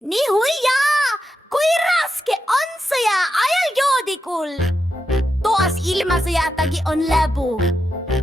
Nii huijaa, kui raske on sõja ajal joodikul. Toas ilmasõjatagi on läbu,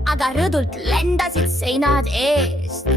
aga rõdult lendasid seinad eest.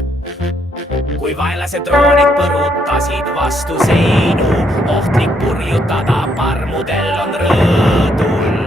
Kui vaenlased droonid põrutasid vastu seinu, ohtlik purjutada parmudel on rõdul.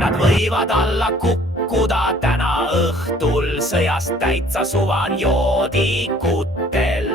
Nad võivad alla kukkuda täna õhtul, sõjast täitsa suva on joodikutel.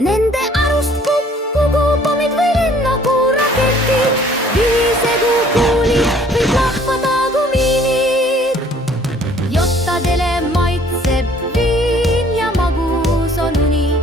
Nende arust kukkugu pommid või lennagu raketid, viisegu kuulid või plahvatagu miinid. Jottadele maitseb viin ja magus on uni,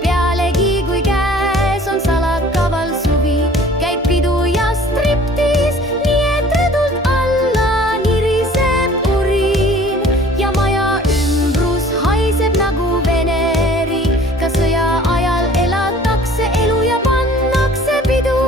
pealegi kui käes on salakaval suvi, käib pidu ja striptiis, nii et rõdult alla niriseb uriin ja maja ümbrus haiseb nagu veneri. Ka sõja ajal elatakse elu ja pannakse pidu.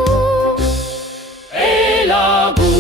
Elagu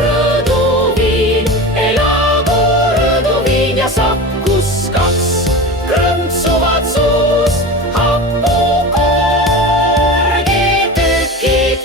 rõduviin, elagu rõduviin ja Sakus 2 krõmpsuvad suus, hapukoorgitükid.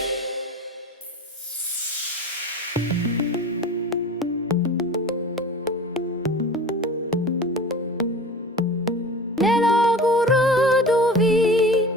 Elagu rõduviin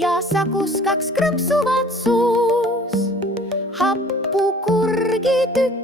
ja Sakus 2 krõmpsuvad suus, hapukurgitükid.